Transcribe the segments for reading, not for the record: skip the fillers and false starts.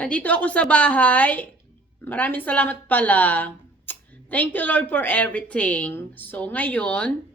Nandito ako sa bahay. Maraming salamat pala. Thank you Lord for everything. So ngayon,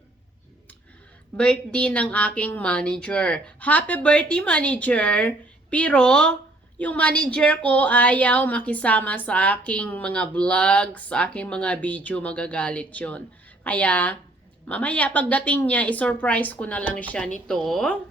birthday ng aking manager. Happy birthday manager! Pero yung manager ko ayaw makisama sa aking mga vlogs, sa aking mga video, magagalit yon. Kaya mamaya pagdating niya, i-surprise ko na lang siya nito.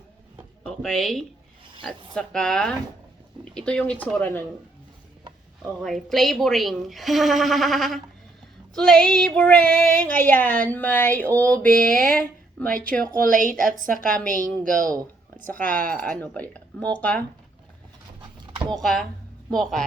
Okay? At saka ito yung itsura ng flavoring. Flavoring! Ayan, may ube, may chocolate, at saka mango. At saka, ano pa, mocha.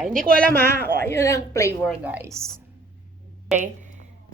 Hindi ko alam ha. Yun ang flavor, guys. Okay.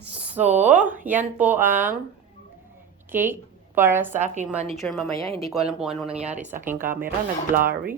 So, yan po ang cake para sa aking manager mamaya. Hindi ko alam kung anong nangyari sa aking camera. Nag-blurry.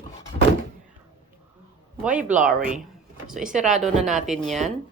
Why blurry? So, isirado na natin yan.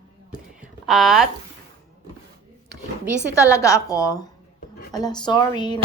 At, busy talaga ako. Sorry.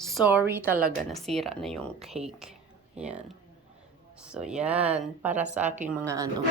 Sorry talaga, nasira na yung cake. Yan. So, yan. Para sa aking mga ano.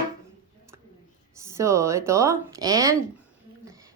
So, ito. And,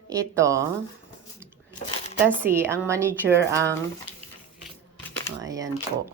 ito. Kasi, ang manager ang, ayan po.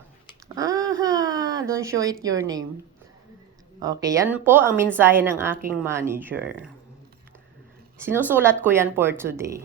Don't show it your name. Okay, yan po ang mensahe ng aking manager. Sinusulat ko yan for today.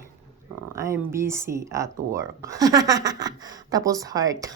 I'm busy at work. Tapos heart.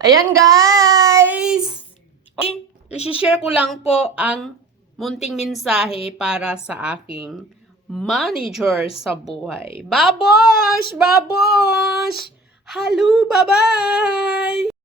Ayan guys! Okay, i-share ko lang po ang munting mensahe para sa aking manager sa buhay. Babosh! Babosh! Hello, bye-bye!